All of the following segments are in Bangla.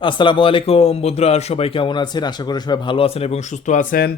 আসসালামু আলাইকুম বন্ধুরা, সবাই কেমন আছেন? আশা করি সবাই ভালো আছেন এবং সুস্থ আছেন।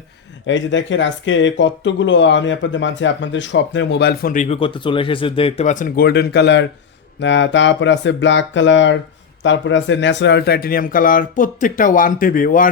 এই যে দেখেন, আজকে কতগুলো আমি আপনাদের মাঝে আপনাদের স্বপ্নের মোবাইল ফোন রিভিউ করতে চলে এসেছি। দেখতে পাচ্ছেন গোল্ডেন কালার, তারপর আছে ব্ল্যাক কালার, তারপরে আছে ন্যাচারাল টাইটেনিয়াম কালার। প্রত্যেকটা ওয়ান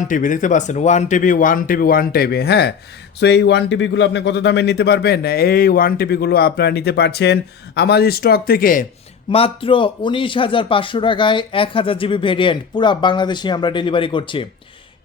টিবি দেখতে পাচ্ছেন, ওয়ান টিবি। হ্যাঁ, সো এই ওয়ান টিবিগুলো আপনি কত দামে নিতে পারবেন? এই ওয়ান টিবিগুলো আপনারা নিতে পারছেন আমাদের স্টক থেকে মাত্র 19,500 টাকায় 1,000 জিবি ভেরিয়েন্ট। পুরা বাংলাদেশে আমরা ডেলিভারি করছি,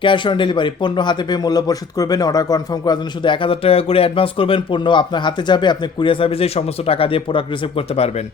ক্যাশ অন ডেলিভারি। পণ্য হাতে পেয়ে মূল্য পরিশোধ করবেন। অর্ডার কনফার্ম করার জন্য শুধু 1,000 টাকা করে অ্যাডভান্স করবেন। পণ্য আপনার হাতে যাবে, আপনি কুরিয়ার সার্ভিসে সমস্ত টাকা দিয়ে প্রোডাক্ট রিসিভ করতে পারবেন।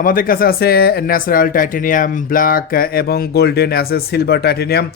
আমাদের কাছে আছে ন্যাচারাল টাইটেনিয়াম, ব্ল্যাক এবং গোল্ডেন, আছে সিলভার টাইটেনিয়াম।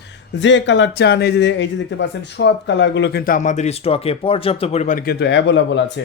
যে কালার চান, এই যে দেখতে পাচ্ছেন, সব কালারগুলো কিন্তু আমাদের স্টকে পর্যাপ্ত পরিমাণে কিন্তু অ্যাভেলেবল আছে।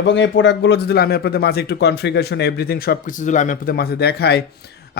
এবং এই প্রোডাক্টগুলো যদি আমি আপনাদের মাঝে একটু কনফিগারেশন এভরিথিং সব কিছু যদি আমি আপনাদের মাঝে দেখাই,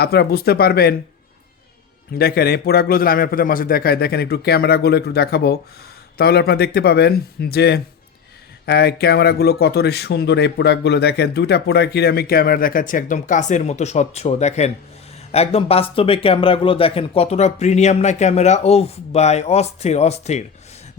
আপনারা বুঝতে পারবেন। দেখেন, এই প্রোডাক্টগুলো যদি আমি আপনাদের মাঝে দেখাই, দেখেন একটু ক্যামেরাগুলো একটু দেখাবো, তাহলে আপনারা দেখতে পাবেন যে ক্যামেরাগুলো কতটা সুন্দর। এই প্রোডাক্টগুলো দেখেন, দুইটা প্রোডাক্টের আমি ক্যামেরা দেখাচ্ছি, একদম কাচের মতো স্বচ্ছ। দেখেন একদম বাস্তবে ক্যামেরাগুলো দেখেন কতটা প্রিমিয়াম না ক্যামেরা। ও ভাই, অস্থির অস্থির।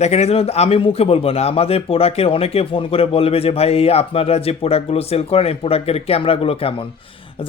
দেখেন, এই জন্য আমি মুখে বলবো না, আমাদের প্রোডাক্টের অনেকে ফোন করে বলবে যে ভাই, এই আপনারা যে প্রোডাক্টগুলো সেল করেন এই প্রোডাক্টের ক্যামেরাগুলো কেমন।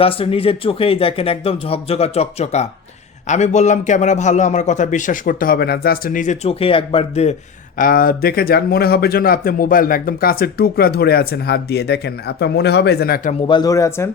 জাস্ট নিজের চোখেই দেখেন, একদম ঝকঝকা চকচকা। আমি বললাম ক্যামেরা ভালো, আমার কথা বিশ্বাস করতে হবে না, জাস্ট নিজের চোখে একবার দেখে যান। মনে হবে যেন আপনি মোবাইল না, একদম কাছের টুকরা ধরে আছেন হাত দিয়ে। দেখেন, আপনার মনে হবে যেন একটা মোবাইল ধরে আছেন।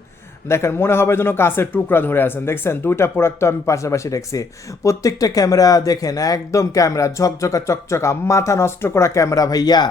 দেখেন, মনে হবে যেন কাছের টুকরা ধরে আছেন। দেখছেন, দুইটা প্রোডাক্ট তো আমি পাশাপাশি দেখছি। প্রত্যেকটা ক্যামেরা দেখেন, একদম ক্যামেরা ঝকঝকা চকচকা, মাথা নষ্ট করা ক্যামেরা ভাইয়া।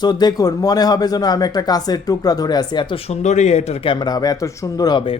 সো দেখুন, মনে হবে যেন আমি একটা কাছের টুকরা ধরে আছি। এত সুন্দরই এটার ক্যামেরা হবে, এত সুন্দর হবে।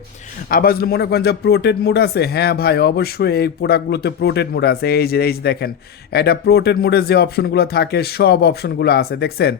আবার যদি মনে করেন যে প্রোটেড মুড আছে, হ্যাঁ ভাই, অবশ্যই এই প্রোডাক্টগুলোতে প্রোটেড মুড আছে। এই যে দেখেন, এটা প্রোটেড মুডের যে অপশনগুলো থাকে সব অপশনগুলো আছে। দেখছেন,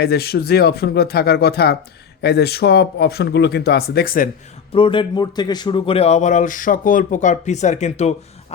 এই যে অপশনগুলো থাকার কথা, এই যে সব অপশনগুলো কিন্তু আছে। দেখছেন, প্রোটেড মুড থেকে শুরু করে ওভারঅল সকল প্রকার ফিচার কিন্তু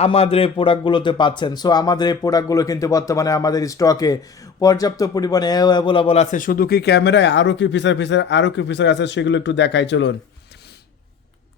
আমাদের এই প্রোডাক্টগুলোতে পাচ্ছেন। সো আমাদের এই প্রোডাক্টগুলো কিন্তু বর্তমানে আমাদের স্টকে পর্যাপ্ত পরিমাণে অ্যাভেলেবল আছে। শুধু কি ক্যামেরায়, আরও কি ফিচার আছে সেগুলো একটু দেখাই, চলুন।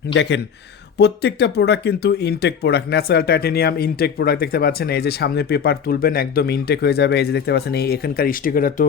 দেখেন, প্রত্যেকটা প্রোডাক্ট কিন্তু intake product, natural titanium intake product. দেখতে পাচ্ছেন, এই যে সামনে পেপার তুলবেন একদম ইনটেক হয়ে যাবে। এই যে দেখতে পাচ্ছেন, এই এখানকার স্টিকারটা তো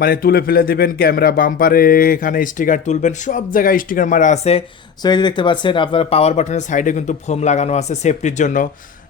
মানে তুলে ফেলে দেবেন। ক্যামেরা বাম্পারে এখানে স্টিকার তুলবেন, সব জায়গায় স্টিকার মারা আছে। সো এই যে দেখতে পাচ্ছেন, আপনার পাওয়ার বাটনের সাইডে কিন্তু ফোম লাগানো আছে সেফটির জন্য।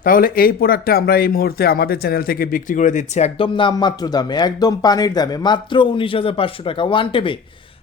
তাহলে এই প্রোডাক্টটা আমরা এই মুহূর্তে আমাদের চ্যানেল থেকে বিক্রি করে দিচ্ছি একদম নামমাত্র দামে, একদম পানির দামে, মাত্র 19,500 টাকা ওয়ান টেবে।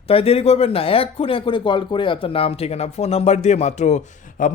তাই দেরি করবেন না, এক্ষুনি কল করে আপনার নাম, ঠিকানা, ফোন নাম্বার দিয়ে মাত্র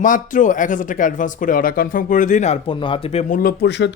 মাত্র 1,000 টাকা অ্যাডভান্স করে অর্ডার কনফার্ম করে দিন। আর পণ্য হাতে পেয়ে মূল্য পরিশোধ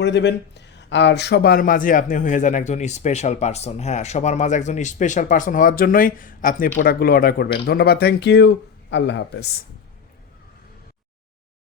করে দেবেন। আর সবার মাঝে আপনি হয়ে যান একজন স্পেশাল পার্সন। হ্যাঁ, সবার মাঝে একজন স্পেশাল পার্সন হওয়ার জন্যই আপনি প্রোডাক্টগুলো অর্ডার করবেন। ধন্যবাদ, থ্যাংক ইউ, আল্লাহ হাফেজ।